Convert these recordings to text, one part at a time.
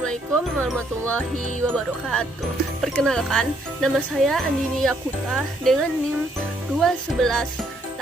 Assalamualaikum warahmatullahi wabarakatuh. Perkenalkan, nama saya Andini Yakuta dengan NIM 211-859.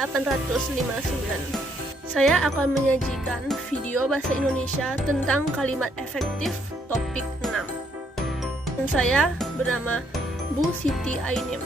Saya akan menyajikan video bahasa Indonesia tentang kalimat efektif topik 6. Dan saya bernama Bu Siti Ainim.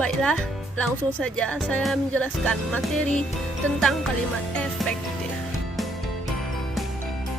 Baiklah, langsung saja saya menjelaskan materi tentang kalimat efektif.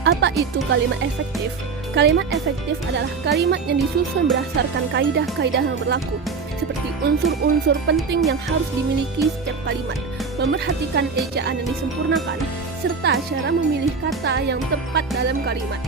Apa itu kalimat efektif? Kalimat efektif adalah kalimat yang disusun berdasarkan kaidah-kaidah yang berlaku, seperti unsur-unsur penting yang harus dimiliki setiap kalimat, memerhatikan ejaan yang disempurnakan, serta cara memilih kata yang tepat dalam kalimat.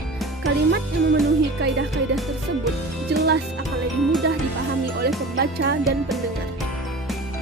Kalimat yang memenuhi kaidah-kaidah tersebut jelas akan lebih mudah dipahami oleh pembaca dan pendengar.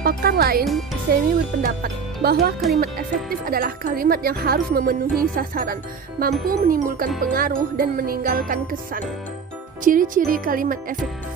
Pakar lain, Semi berpendapat bahwa kalimat efektif adalah kalimat yang harus memenuhi sasaran, mampu menimbulkan pengaruh dan meninggalkan kesan. Ciri-ciri kalimat efektif.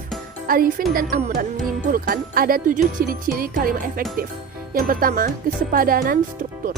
Arifin dan Amran menyimpulkan ada 7 ciri-ciri kalimat efektif. Yang pertama, kesepadanan struktur.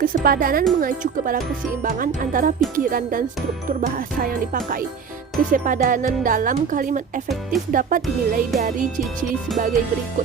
Kesepadanan mengacu kepada keseimbangan antara pikiran dan struktur bahasa yang dipakai. Kesepadanan dalam kalimat efektif dapat dinilai dari ciri-ciri sebagai berikut.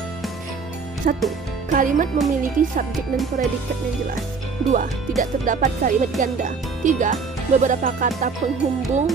1. Kalimat memiliki subjek dan predikat yang jelas. 2. Tidak terdapat kalimat ganda. 3. Beberapa kata penghubung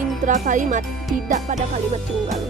intra kalimat tidak pada kalimat tunggal.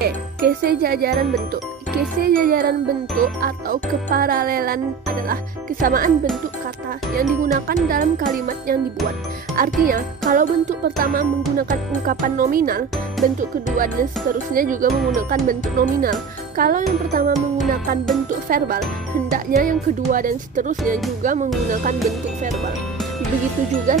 Kesejajaran bentuk. Kesejajaran bentuk atau keparalelan adalah kesamaan bentuk kata yang digunakan dalam kalimat yang dibuat. Artinya, kalau bentuk pertama menggunakan ungkapan nominal, bentuk kedua dan seterusnya juga menggunakan bentuk nominal. Kalau yang pertama menggunakan bentuk verbal, hendaknya yang kedua dan seterusnya juga menggunakan bentuk verbal. Begitu juga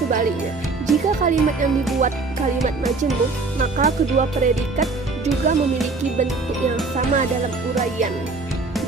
sebaliknya. Jika kalimat yang dibuat kalimat majemuk, maka kedua predikat juga memiliki bentuk yang sama dalam uraian.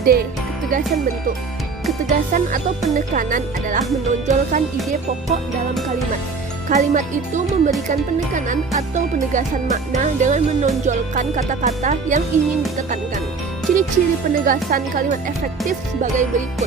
D. Ketegasan bentuk. Ketegasan atau penekanan adalah menonjolkan ide pokok dalam kalimat. Kalimat itu memberikan penekanan atau penegasan makna dengan menonjolkan kata-kata yang ingin ditekankan. Ciri-ciri penegasan kalimat efektif sebagai berikut.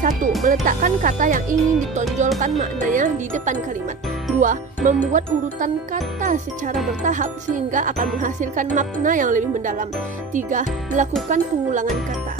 1. Meletakkan kata yang ingin ditonjolkan maknanya di depan kalimat. 2. Membuat urutan kata secara bertahap sehingga akan menghasilkan makna yang lebih mendalam. 3. Melakukan pengulangan kata.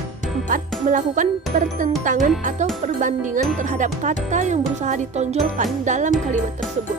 4. Melakukan pertentangan atau perbandingan terhadap kata yang berusaha ditonjolkan dalam kalimat tersebut.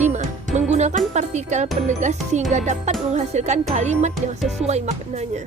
5. Menggunakan partikel penegas sehingga dapat menghasilkan kalimat yang sesuai maknanya.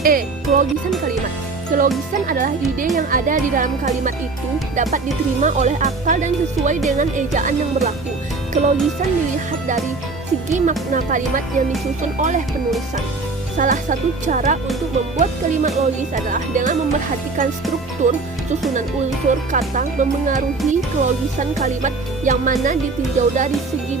Kelogisan kalimat. Kelogisan adalah ide yang ada di dalam kalimat itu dapat diterima oleh akal dan sesuai dengan ejaan yang berlaku. Kelogisan dilihat dari segi makna kalimat yang disusun oleh penulisan. Salah satu cara untuk membuat kalimat logis adalah dengan memperhatikan struktur, susunan unsur kata memengaruhi kelogisan kalimat yang mana ditinjau dari segi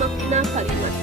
makna kalimat.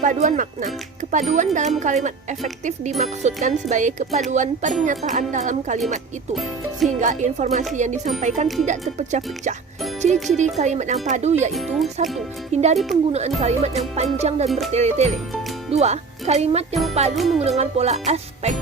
Kepaduan makna. Kepaduan dalam kalimat efektif dimaksudkan sebagai kepaduan pernyataan dalam kalimat itu, sehingga informasi yang disampaikan tidak terpecah-pecah. Ciri-ciri kalimat yang padu yaitu 1. Hindari penggunaan kalimat yang panjang dan bertele-tele. 2. Kalimat yang padu menggunakan pola aspek,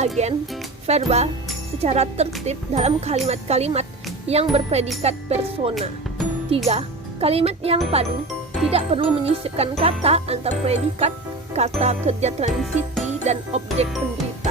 agen, verba secara tertib dalam kalimat-kalimat yang berpredikat persona. 3. Kalimat yang padu tidak perlu menyisipkan kata antar predikat, kata kerja transiti, dan objek penderita.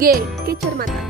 G. Kecermatan.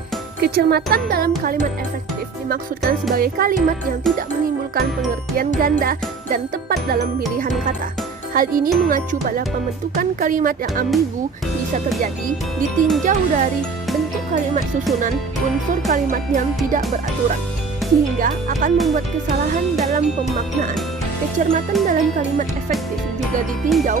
Kecermatan dalam kalimat efektif dimaksudkan sebagai kalimat yang tidak menimbulkan pengertian ganda dan tepat dalam pilihan kata. Hal ini mengacu pada pembentukan kalimat yang ambigu bisa terjadi ditinjau dari bentuk kalimat susunan unsur kalimat yang tidak beraturan, sehingga akan membuat kesalahan dalam pemaknaan. Kecermatan dalam kalimat efektif juga ditinjau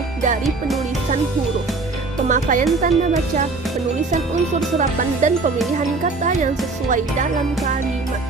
dari penulisan huruf, pemakaian tanda baca, penulisan unsur serapan, dan pemilihan kata yang sesuai dalam kalimat.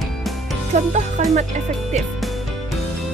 Contoh kalimat efektif.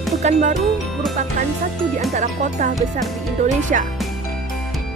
Pekanbaru merupakan satu di antara kota besar di Indonesia.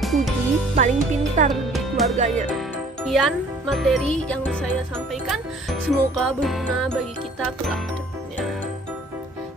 Puji paling pintar di keluarganya. Sekian materi yang saya sampaikan, semoga berguna bagi kita kelak kedepannya.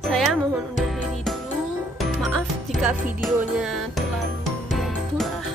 Saya mohon undur diri dulu. Maaf jika videonya terlalu itulah.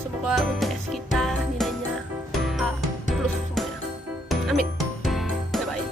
Semoga UTS kita nilainya A+ semuanya. Amin. Bye bye.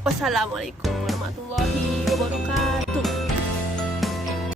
Wassalamualaikum warahmatullahi wabarakatuh.